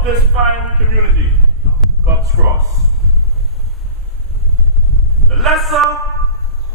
of this fine community, Cobbs Cross. The lesser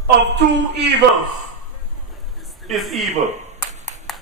of two evils is evil.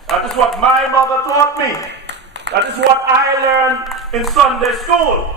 That is what my mother taught me. That is what I learned in Sunday school.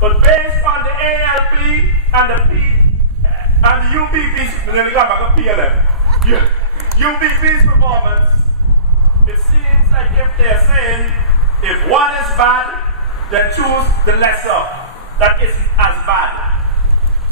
But based on the ALP and the UPP's, UPP's performance, it seems like if they're saying, if one is bad, then choose the lesser that isn't as bad.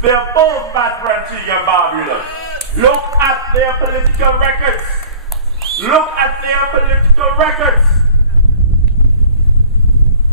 They're both bad for Antigua and Barbuda. Look at their political records. Look at their political records.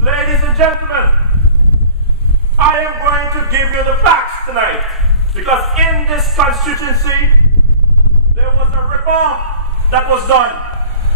Ladies and gentlemen, I am going to give you the facts tonight, because in this constituency, there was a reform that was done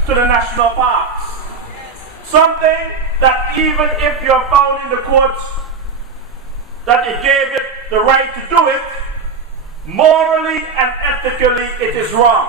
to the national parks. Something that even if you're found in the courts that it gave it the right to do it, morally and ethically it is wrong.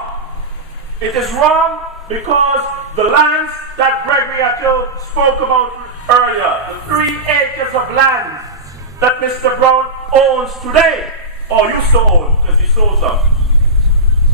It is wrong because the lands that Gregory Athill spoke about earlier, the 3 acres of land that Mr. Brown owns today, or used to own because he sold some,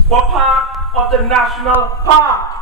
were part of the national park.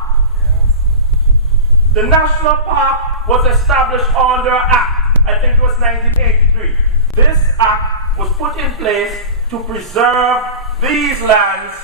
The national park was established under an act, I think it was 1983. This act was put in place to preserve these lands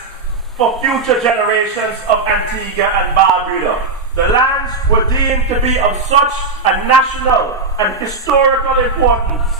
for future generations of Antigua and Barbuda. The lands were deemed to be of such a national and historical importance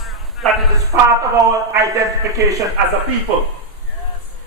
that it is part of our identification as a people.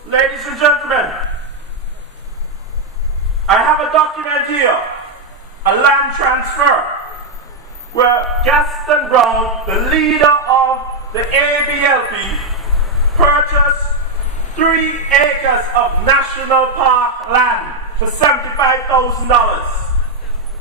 Ladies and gentlemen, I have a document here, a land transfer, where Gaston Brown, the leader of the ABLP, purchased 3 acres of national park land for $75,000.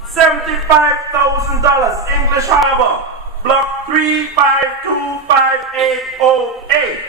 $75,000, English Harbor, block 3525808,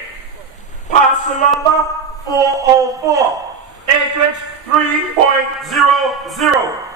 parcel number 404, acreage 3.00.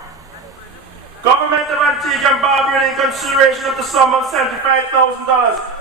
Government of Antigua and Barbuda, in consideration of the sum of $75,000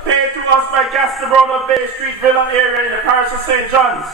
paid to us by Gaston Brown of Bay Street Villa area in the parish of St. John's.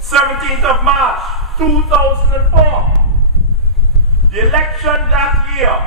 17th of March, 2004. The election that year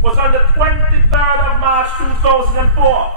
was on the 23rd of March, 2004.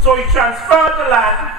So he transferred the land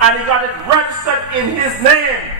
and he got it registered in his name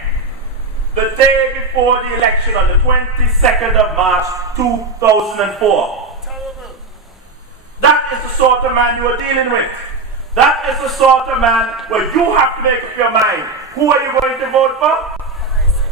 the day before the election on the 22nd of March 2004. That is the sort of man you are dealing with. That is the sort of man where you have to make up your mind. Who are you going to vote for?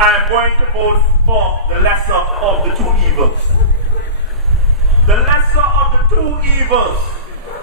I am going to vote for the lesser of the 2 evils. The lesser of the 2 evils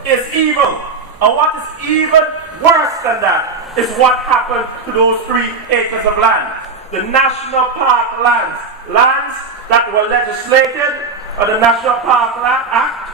is evil. And what is even worse than that is what happened to those 3 acres of land. The National Park lands, lands that were legislated under the National Park Act,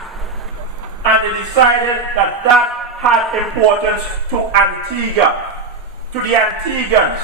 and they decided that that had importance to Antigua, to the Antiguans.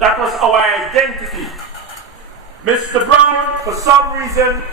That was our identity. Mr. Brown, for some reason,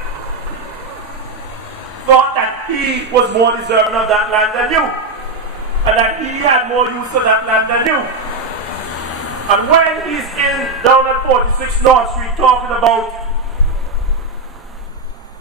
thought that he was more deserving of that land than you, and that he had more use of that land than you. And when he's down at 46 North Street talking about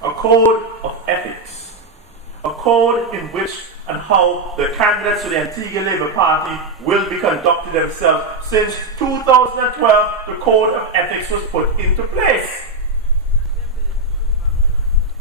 a code of ethics, a code in which and how the candidates to the Antigua Labour Party will be conducting themselves, since 2012 the code of ethics was put into place.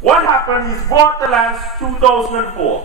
What happened? He's bought the lands 2004,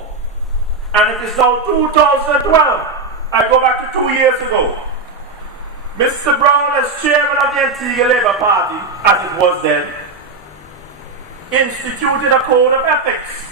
and it is now 2012. I go back to 2 years ago. Mr. Brown, as chairman of the Antigua Labour Party, as it was then, instituted a code of ethics.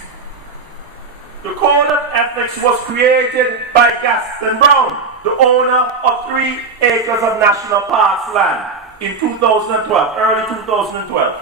The code of ethics was created by Gaston Brown, the owner of 3 acres of National Parks land in 2012, early 2012.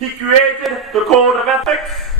He created the code of ethics,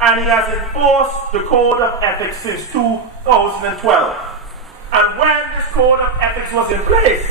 and he has enforced the code of ethics since 2012. And when this code of ethics was in place,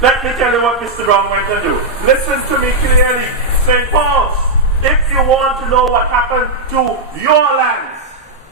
let me tell you what Mr. Brown went to do. Listen to me clearly. St. Paul's, If you want to know what happened to your lands,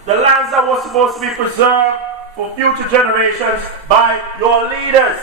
the lands that were supposed to be preserved for future generations by your leaders,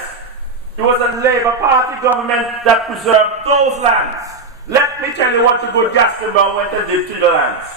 it was a Labour Party government that preserved those lands. Let me tell you what the good Gaston Brown went and did to the lands.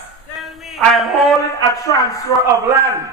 I am holding a transfer of land.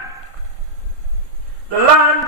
The land,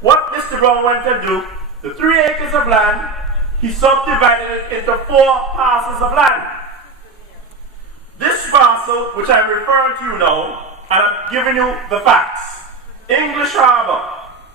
what Mr. Brown went and do, the 3 acres of land, he subdivided it into 4 parcels of land. This parcel, which I'm referring to you now, and I'm giving you the facts. English Harbour,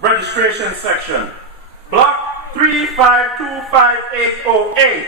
registration section, block 3525808,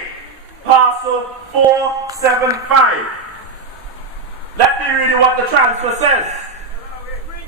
parcel 475. Let me read you what the transfer says.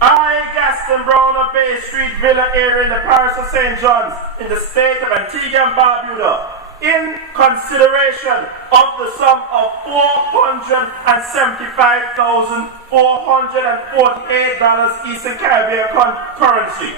I, Gaston Brown of Bay Street Villa area in the parish of St. John's in the state of Antigua and Barbuda, in consideration of the sum of $475,448 Eastern Caribbean currency,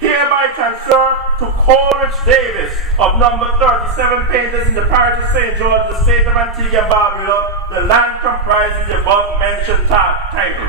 hereby transfer to Coleridge Davis of number 37 Painters in the parish of St. George, the state of Antigua and Barbuda, the land comprising the above mentioned title.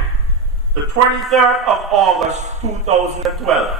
The 23rd of August 2012.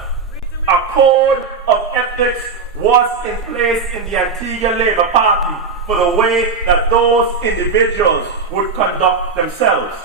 A code of ethics was in place in the Antigua Labour Party for the way that those individuals would conduct themselves.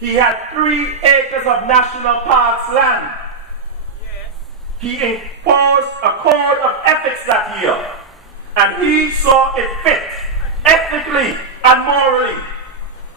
He had 3 acres of national parks land. He imposed a code of ethics that year, and he saw it fit, ethically and morally,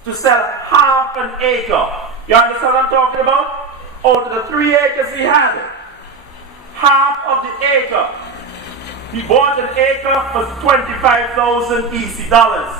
to sell half an acre. You understand what I'm talking about? Out of the 3 acres he had, half of the acre, he bought an acre for 25,000 EC dollars.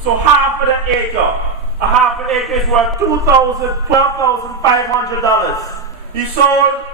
So half of the acre, a half an acre is worth $12,500. He sold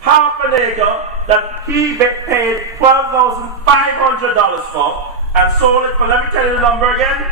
half an acre that he paid $12,500 for, and sold it for, let me tell you the number again,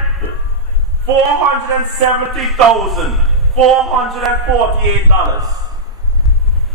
$470,448.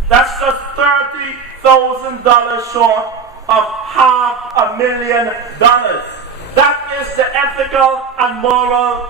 That's just $30,000 short of $500,000. That is the ethical and moral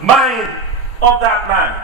mind of that man.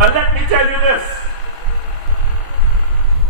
And let me tell you this.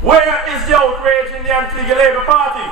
Where is the outrage in the Antigua Labour Party?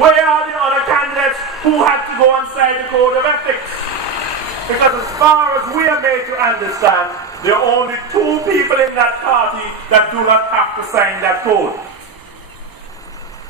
Where are the other candidates who had to go inside the code of ethics? Because as far as we are made to understand, there are only 2 people in that party that do not have to sign that code.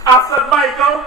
Asad Michael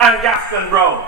and Gaston Brown.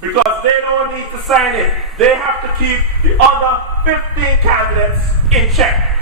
Because they don't need to sign it. They have to keep the other 15 candidates in check.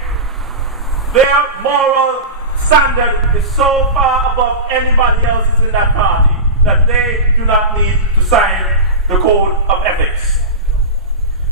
Their moral standard is so far above anybody else's in that party that they do not need to sign the code of ethics.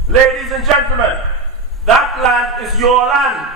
Ladies and gentlemen, that land is your land.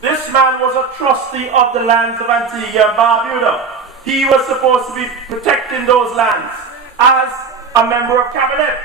This man was a trustee of the lands of Antigua and Barbuda. He was supposed to be protecting those lands as a member of cabinet.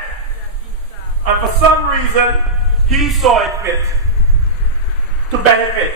And for some reason, he saw it fit to benefit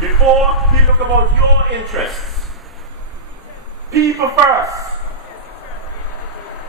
before he looked about your interests. People first.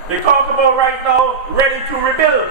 They talk about right now, ready to rebuild.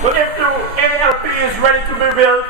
But if the NLP is ready to be rebuilt,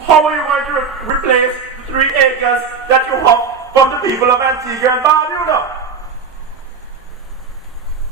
how are you going to replace the 3 acres that you have from the people of Antigua and Barbuda?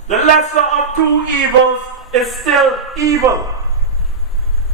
The lesser of 2 evils is still evil.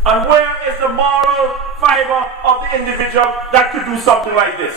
And where is the moral fiber of the individual that could do something like this?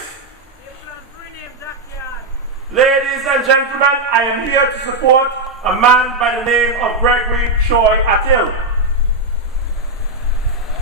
Ladies and gentlemen, I am here to support a man by the name of Gregory Shoy Attil.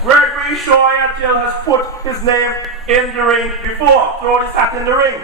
Gregory Shoy Attil has put his name in the ring before, thrown his hat in the ring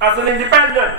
as an independent.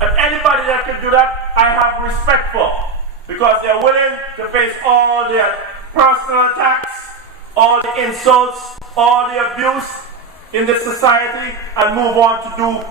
And anybody that can do that, I have respect for, because they are willing to face all the personal attacks, all the insults, all the abuse in this society, and move on to do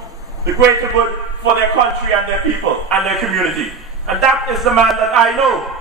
the greater good for their country and their people and their community. And that is the man that I know.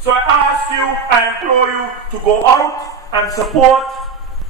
So I ask you, I implore you to go out and support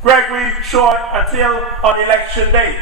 Gregory Shoy Attil on election day.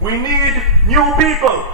We need new people.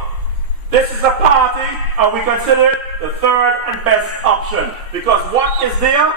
This is a party, and we consider it the third and best option, because what is there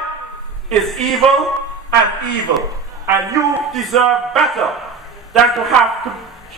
is evil and evil, and you deserve better than to have to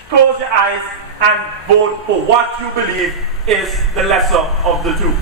close your eyes and vote for what you believe is the lesser of the two.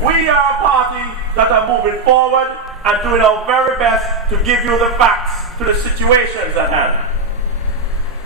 We are a party that are moving forward and doing our very best to give you the facts to the situations at hand.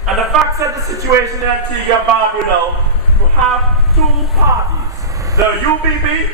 And the facts of the situation in Antigua and Barbuda now, you have two parties. The UBB,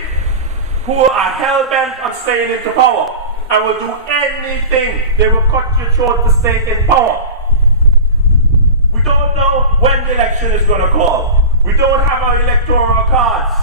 who are hell-bent on staying into power and will do anything. They will cut your throat to stay in power. We don't know when the election is going to call. We don't have our electoral cards.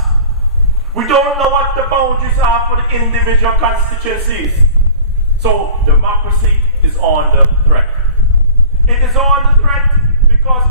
We don't know what the boundaries are for the individual constituencies. So democracy is on the threat. It is on the threat because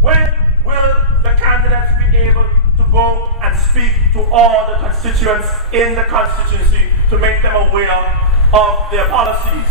when will the candidates be able to go and speak to all the constituents in the constituency to make them aware of their policies,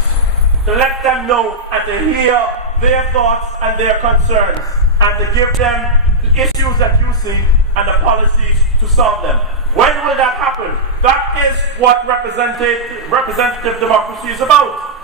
to let them know and to hear their thoughts and their concerns, and to give them the issues that you see and the policies to solve them. When will that happen? That is what representative democracy is about.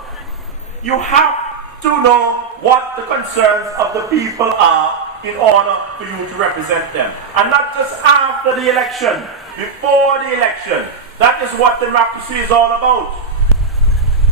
You have to know what the concerns of the people are in order for you to represent them. And not just after the election, before the election. That is what democracy is all about.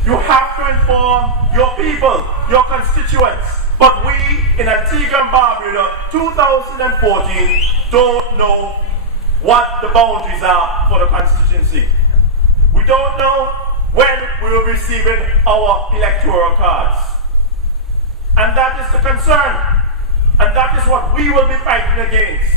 You have to inform your people, your constituents. But we in Antigua and Barbuda 2014 don't know what the boundaries are for the constituency. We don't know when we will be receiving our electoral cards. And that is the concern. And that is what we will be fighting against.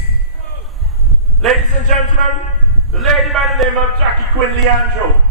Ladies and gentlemen, the lady by the name of quinn-leandro,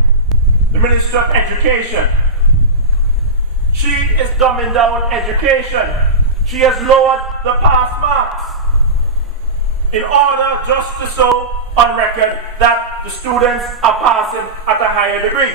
the Minister of Education, she is dumbing down education. She has lowered the pass marks in order just to show on record that the students are passing at a higher degree.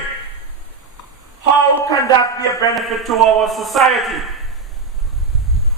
How can that be a benefit to our society?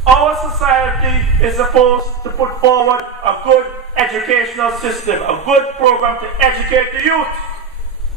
Our society is supposed to put forward a good educational system, a good program to educate the youth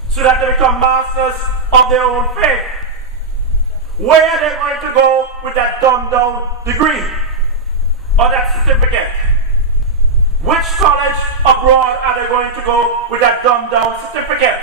so that they become masters of their own faith. Where are they going to go with that dumbed down degree or that certificate? Which college abroad are they going to go with that dumbed down certificate?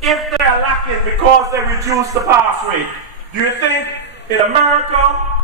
If they are lacking because they reduce the pass rate, do you think in America,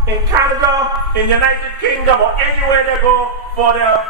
in Canada, in the United Kingdom, or anywhere they go for their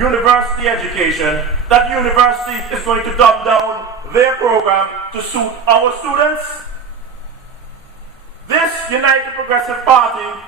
university education, that university is going to dumb down their program to suit our students? This United Progressive Party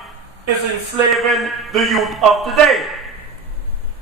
is enslaving the youth of today.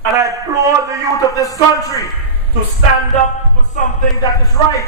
And I implore the youth of this country to stand up for something that is right.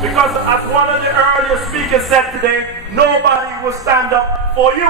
Because as one of the earlier speakers said today, nobody will stand up for you.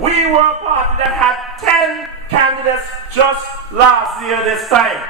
We were a party that had 10 candidates just last year this time.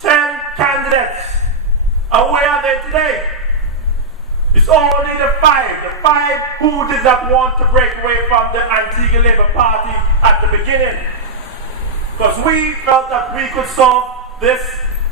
10 candidates. And where are they today? It's only the five who did not want to break away from the Antigua Labour Party at the beginning. Because we felt that we could solve this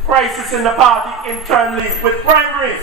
crisis in the party internally with primaries.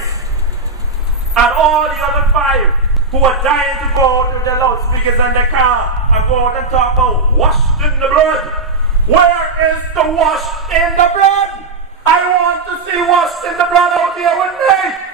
And all the other 5 who are dying to go to the loudspeakers in the car and go out and talk about washed in the blood. Where is the wash in the blood? I want to see washed in the blood out here with me.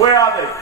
Where are they?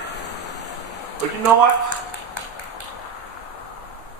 But you know what?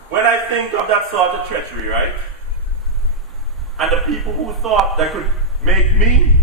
When I think of that sort of treachery, right? And the people who thought they could make me,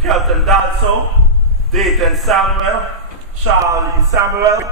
Kelton Dalso, Dayton Samuel, Charlie Samuel,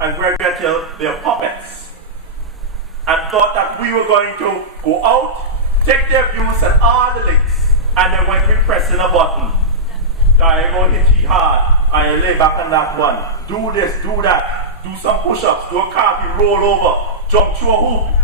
and Greg Gettle, their puppets, and thought that we were going to go out, take their views and all the links, and then when we pressing a button, I go hit you hard. I lay back on that one. Do this, do that. Do some push-ups, do a cartwheel, roll over, jump through a hoop.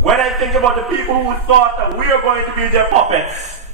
When I think about the people who thought that we are going to be their puppets,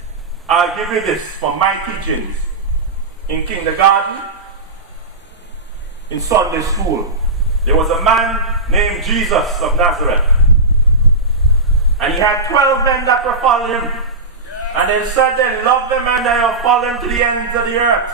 I'll give you this from my teachings in kindergarten, in Sunday school, There was a man named Jesus of Nazareth. And he had 12 men that were following him. And they said they loved him and they will follow him to the ends of the earth.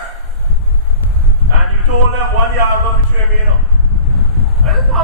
And he told them, one year I'll go betray me, you know. I said, no, I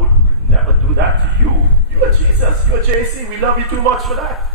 would never do that to you. You are Jesus, you are JC, we love you too much for that.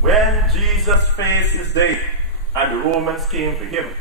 When Jesus faced his day and the Romans came for him,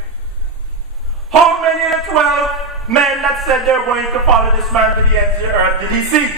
how many of the 12 men that said they're going to follow this man to the ends of the earth did he see?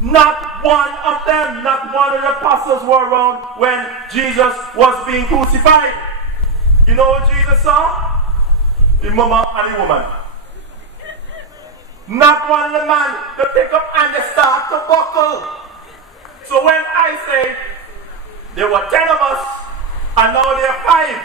Not one of them, not one of the apostles were around when Jesus was being crucified. You know what Jesus saw? The mama and the woman. Not one of the man to pick up and they start to buckle. So when I say there were 10 of us and now there are 5,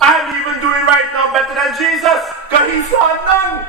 I'm even doing right now better than Jesus because he saw none.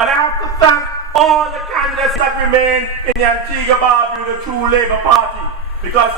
And I have to thank all the candidates that remain in the Antigua Barbuda True Labour Party, because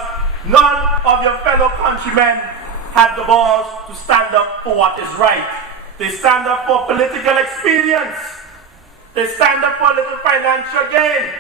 none of your fellow countrymen had the balls to stand up for what is right. They stand up for political expedience. They stand up for a little financial gain.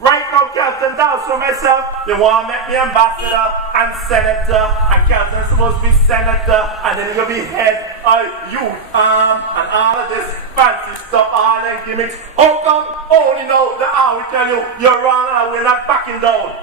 Right now, Kelton Dowse for myself, they want to make me ambassador and senator, and Kelton's supposed to be senator, and then he'll be head of youth and all of this fancy stuff, all the gimmicks. How come only now the hour we tell you you're wrong and we're not backing down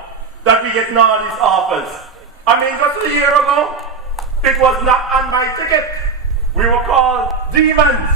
that we get all these offers? I mean, just a year ago, it was not on my ticket. We were called demons,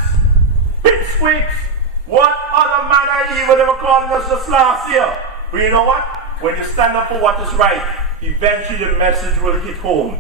pipsqueaks. What other manner evil they were calling us just last year? But you know what? When you stand up for what is right, eventually the message will hit home.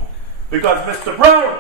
Because Mr. Brown,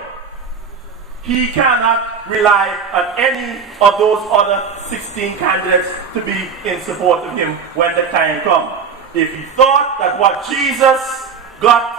he cannot rely on any of those other 16 candidates to be in support of him when the time comes. If he thought that what Jesus got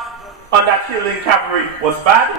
on that hill in Calvary was bad,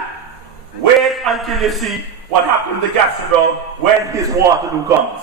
wait until you see what happened to Gaston Brown when his Waterloo comes.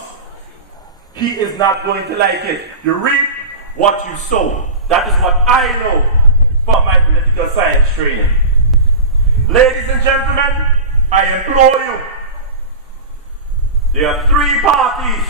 He is not going to like it. You reap what you sow. That is what I know from my political science training. Ladies and gentlemen, I implore you. There are 3 parties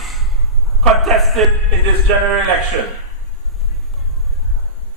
contested in this general election.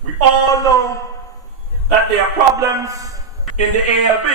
We all know that there are problems in the ALP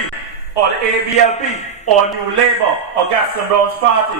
or the ABLP or New Labour or Gaston Brown's party,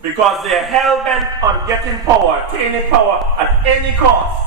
because they are hell-bent on getting power, attaining power at any cost,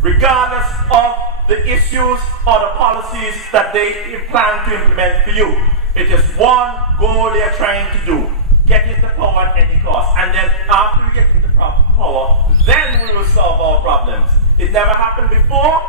regardless of the issues or the policies that they plan to implement for you. It is one goal they are trying to do, get into power at any cost. And then after we get into power, then we will solve our problems. It never happened before,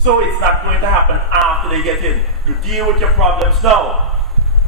so it's not going to happen after they get in. You deal with your problems now.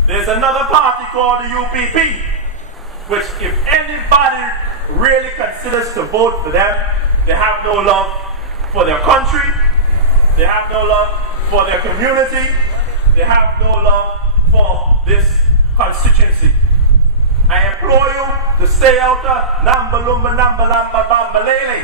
There's another party called the UPP, which if anybody really considers to vote for them, they have no love for their country, they have no love for their community, they have no love for this constituency. I implore you to stay out of Namba Lumba Namba Lamba Bamba Lele.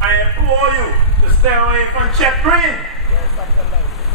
I implore you to stay away from Chet Green,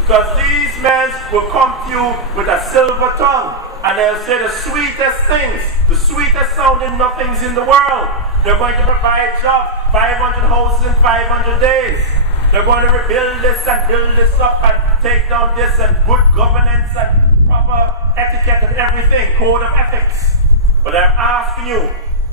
because these men will come to you with a silver tongue and they'll say the sweetest things, the sweetest sounding nothings in the world. They're going to provide jobs, 500 houses in 500 days. They're going to rebuild this and build this up and take down this and good governance and proper etiquette and everything, code of ethics. But I'm asking you,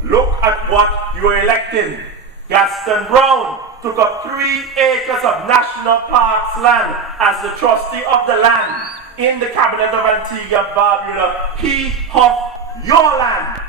look at what you are electing. Gaston Brown took up 3 acres of National Parks land as the trustee of the land in the cabinet of Antigua Barbuda. He huffed your land.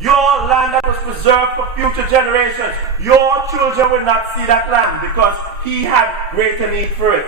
Your land that was preserved for future generations. Your children will not see that land because he had greater need for it.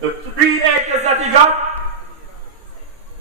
The 3 acres that he got,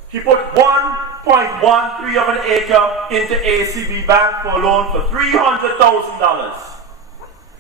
he put 1.13 of an acre into ACB Bank for a loan for $300,000.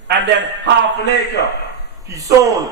And then half an acre he sold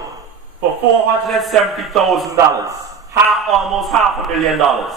for $470,000. Almost $500,000.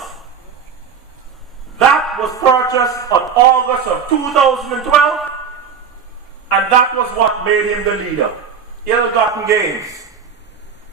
That was purchased on August of 2012, and that was what made him the leader. Ill-gotten gains.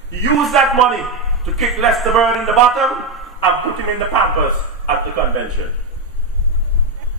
He used that money to kick Lester Bird in the bottom and put him in the Pampers at the convention.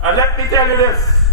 And let me tell you this,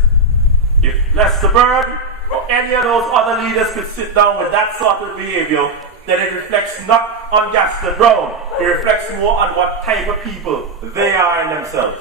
if Lester Bird or any of those other leaders could sit down with that sort of behavior, then it reflects not on Gaston Brown, it reflects more on what type of people they are in themselves.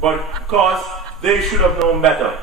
But because they should have known better.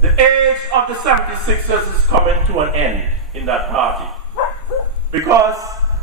The age of the 76ers is coming to an end in that party. Because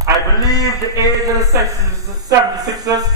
I believe the age of the 76ers,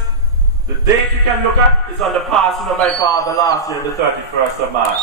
the date you can look at is on the passing of my father last year, the 31st of March.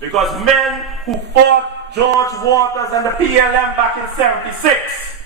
Because men who fought George Waters and the PLM back in 76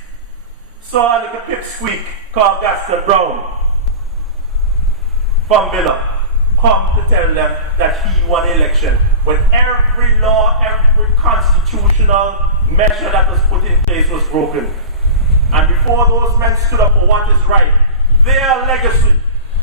saw a little pipsqueak called Gaston Brown from Villa come to tell them that he won the election when every law, every constitutional measure that was put in place was broken. And before those men stood up for what is right, their legacy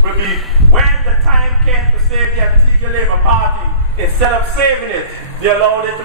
will be when the time came to save the Antigua Labour Party, instead of saving it, they allowed it to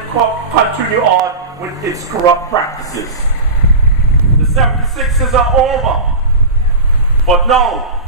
continue on with its corrupt practices. The 76ers are over. But now,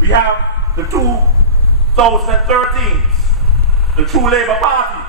we have the 2013s, the True Labour Party.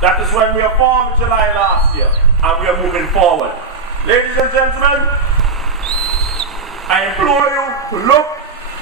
That is when we are formed in July last year, and we are moving forward. Ladies and gentlemen, I implore you to look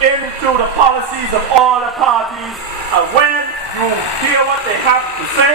into the policies of all the parties, and when you hear what they have to say,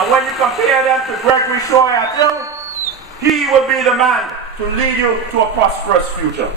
and when you compare them to Gregory Shoyatil, he will be the man to lead you to a prosperous future.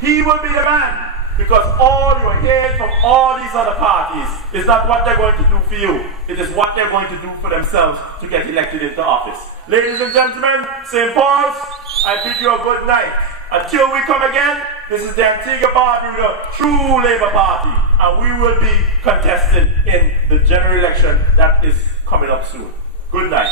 He will be the man, because all you're hearing from all these other parties is not what they're going to do for you, it is what they're going to do for themselves to get elected into office. Ladies and gentlemen, St. Paul's, I bid you a good night. Until we come again, this is the Antigua Barbuda True Labour Party, and we will be contesting in the general election that is coming up soon. Good night.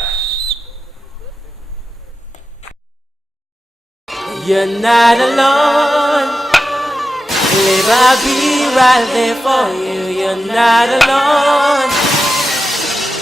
You're not alone. Labour, I'll be right there for you. You're not alone.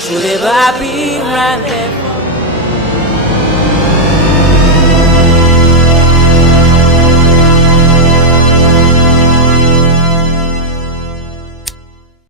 True Labour, I'll be right there for you.